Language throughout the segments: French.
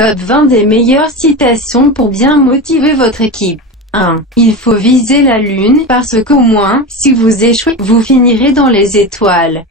Top 20 des meilleures citations pour bien motiver votre équipe. 1. Il faut viser la lune, parce qu'au moins, si vous échouez, vous finirez dans les étoiles.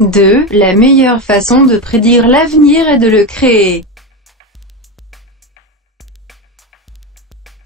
2. La meilleure façon de prédire l'avenir est de le créer.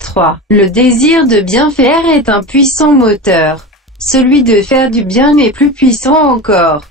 3. Le désir de bien faire est un puissant moteur. Celui de faire du bien est plus puissant encore.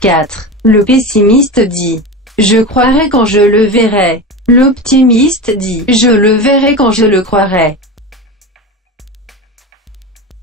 4. Le pessimiste dit « Je croirai quand je le verrai ». L'optimiste dit « Je le verrai quand je le croirai ».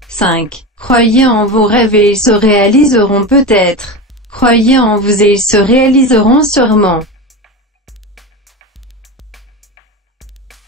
5. Croyez en vos rêves et ils se réaliseront peut-être. Croyez en vous et ils se réaliseront sûrement.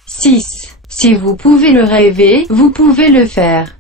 6. Si vous pouvez le rêver, vous pouvez le faire.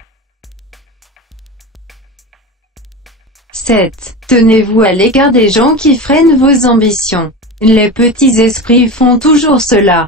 7. Tenez-vous à l'égard des gens qui freinent vos ambitions. Les petits esprits font toujours cela.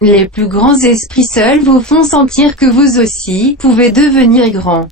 Les plus grands esprits seuls vous font sentir que vous aussi, pouvez devenir grand.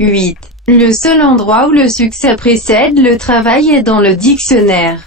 8. Le seul endroit où le succès précède le travail est dans le dictionnaire.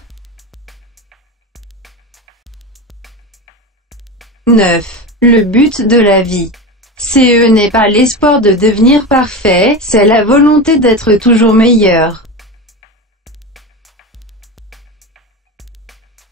9. Le but de la vie. Ce n'est pas l'espoir de devenir parfait, c'est la volonté d'être toujours meilleur.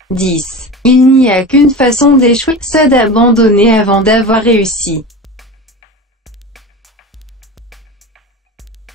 10. Il n'y a qu'une façon d'échouer, c'est d'abandonner avant d'avoir réussi.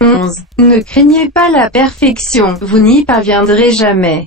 11. Ne craignez pas la perfection, vous n'y parviendrez jamais.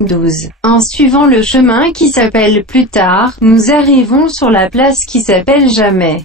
12. En suivant le chemin qui s'appelle plus tard, nous arrivons sur la place qui s'appelle jamais.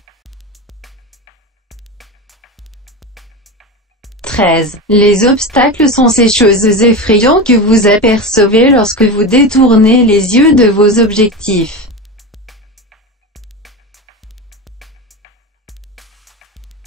13. Les obstacles sont ces choses effrayantes que vous apercevez lorsque vous détournez les yeux de vos objectifs.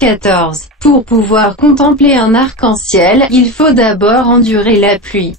14. Pour pouvoir contempler un arc-en-ciel, il faut d'abord endurer la pluie.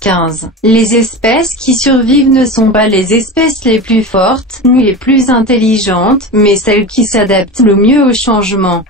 15. Les espèces qui survivent ne sont pas les espèces les plus fortes, ni les plus intelligentes, mais celles qui s'adaptent le mieux au changement.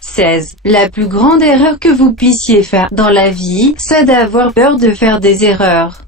16. La plus grande erreur que vous puissiez faire dans la vie, c'est d'avoir peur de faire des erreurs.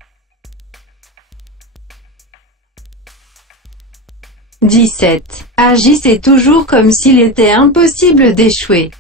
17. Agissez toujours comme s'il était impossible d'échouer.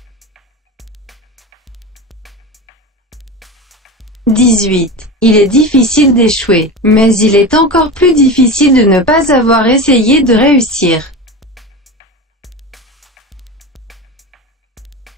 18. Il est difficile d'échouer, mais il est encore plus difficile de ne pas avoir essayé de réussir.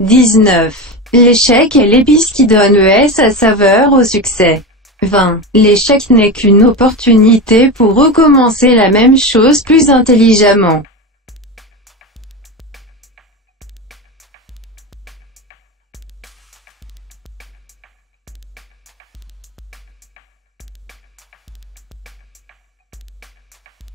19. L'échec est l'épice qui donne sa saveur au succès. 20. L'échec n'est qu'une opportunité pour recommencer la même chose plus intelligemment.